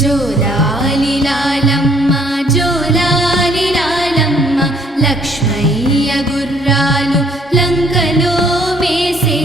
జోలాలి లాలమ్మ జోలాలి లాలమ్మ లక్ష్మయ్య గుర్రాలు లంకలో మేసే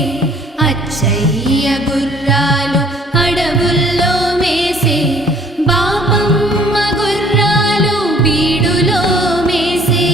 అచ్చయ్య గుర్రాలు అడవుల్లో మేసే బాపమ్మ గుర్రాలు బీడులో మేసే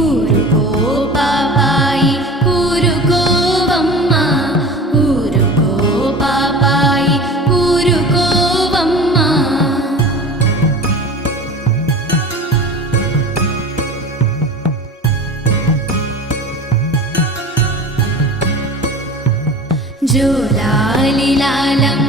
ఊరుకో పాపాయి ఊరుకోవమ్మ ఊరుకో పాపాయి ఊరుకోవమ్మ జోలాలి లాలమ్మ